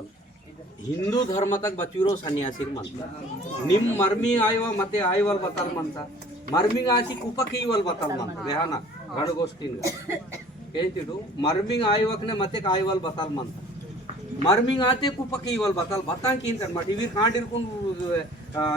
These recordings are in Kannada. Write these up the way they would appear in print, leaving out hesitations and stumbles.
ಅಂತ ಹಿಂದೂ ಧರ್ಮದಾಗ ಬಚ್ಚಿರೋ ಸನ್ಯಾಸಿರ್ ಮಂತ ನಿಮ್ ಮರ್ಮಿ ಆಯ್ವ ಮತ್ತೆ ಆಯ್ವಲ್ ಬತ್ತಲ್ ಮಂತ ಮರ್ಮಿಂಗ್ ಆಸಿ ಕುಪಕ್ಕೆ ಇವಲ್ ಬತ್ತಲ್ ಮಂತ ರೇಹಾನ ಗಡಗೋಷ್ಠಿನ ಹೇಳ್ತಿಡು ಮರ್ಮಿಂಗ್ ಆಯ್ವಕ್ನೆ ಮತ್ತೆ ಆಯ್ವಲ್ ಬತ್ತಲ್ ಮಂತ ಮರ್ಮಿಂಗ್ ಆತೆ ಕುಪಕ್ಕೆ ಇವಲ್ ಬತ್ತಲ್ ಬತ್ತಾಂಕಿ ಅಂತ ಮ ಟಿವಿ ಕಾಂಡಿರ್ಕೊಂಡು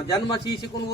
ಜನ್ಮ ಸೀಸಿಕೊಂಡು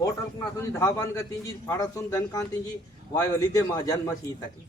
ಹೋಟೆಲ್ ಕುನಾಸೊಂದು ಧಾಬಾನ್ಗ ತಿಂಜಿ ಫಾಡಸೊಂದು ದನ್ಕಾನ್ ತಿಂಜಿ ವಾಯ್ವಲಿದ್ದೆ ಮಾ ಜನ್ಮ ಸೀತಕ್ಕೆ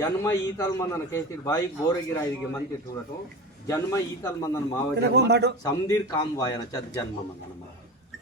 ಜನ್ಮ ಈತಲ್ ಮಂದನ ಕೇಳ್ತಿಡ್ ಬಾಯಿಗೆ ಬೋರಗಿರ ಇದಕ್ಕೆ ಮಂತಿಟ್ಟು जन्म ईतल मंदन माव समदीर काम वायन चत जन्म मंदन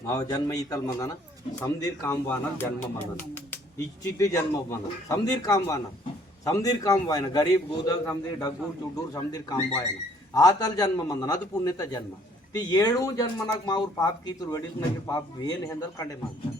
माव जन्म ईतल मंदन समदीर काम वान जन्म मंदन इच्छित जन्म मंदन समदीर काम वायन गरीब बूदल समदीर डग्गू चुड्डूर समदीर काम वायन आतल जन्म मंदन ಅದು ಪುಣ್ಯತ ಜನ್ಮ ती ಏಳು ಜನ್ಮನಾಗ ಮಾವ್ರ ಪಾಪ ಕೀತರು ವಡಿಸ್ನಾಗ ಪಾಪ ಏನ್ ಹೆಂದಲ್ ಕಂಡೆ ಮಾತ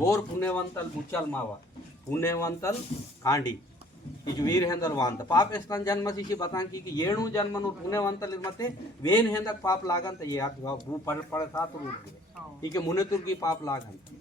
ಬೋರ್ ಪುಣ್ಯವಂತಲ್ ಮುಚ್ಚಲ್ ಮಾವ ಪುಣ್ಯವಂತಲ್ ಕಾಂಡಿ इज वीर हेंदल वांत पाप एस्तान जन्म सीसी बतांकी कि येणु जन्म नु पुण्यवंतल मते वेन हेंदक पाप लागंत ये भू पड़ सात रूप इके मुनेतुर की पाप लागंत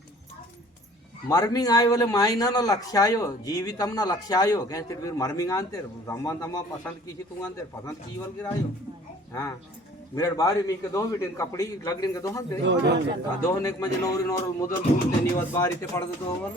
मर्मिंग आय वाले मायना न लक्ष्यायो जीवितम न लक्ष्यायो कहते वीर मर्मिंग आंते रम्मान तम्मा पसंद की तुंगंते पसंद की वल गिरायो हां मेरे बारी मी के दो बिटिन कपड़ी लगडिन के दो हंते दोहने के मजे नौरी नौरल मुदल मुदते निवत बारी ते पड़द दो वल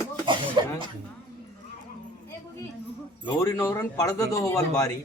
नौरी नौरन पड़दो होवल बारी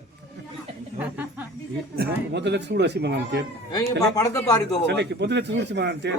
ಮೊದಲ ಚೂಡಸಿ ಮನಂತೆ ಪಡದ ಬಾರಿ ದೋ ಮೊದಲ ಚೂಡಸಿ ಮನಂತೆ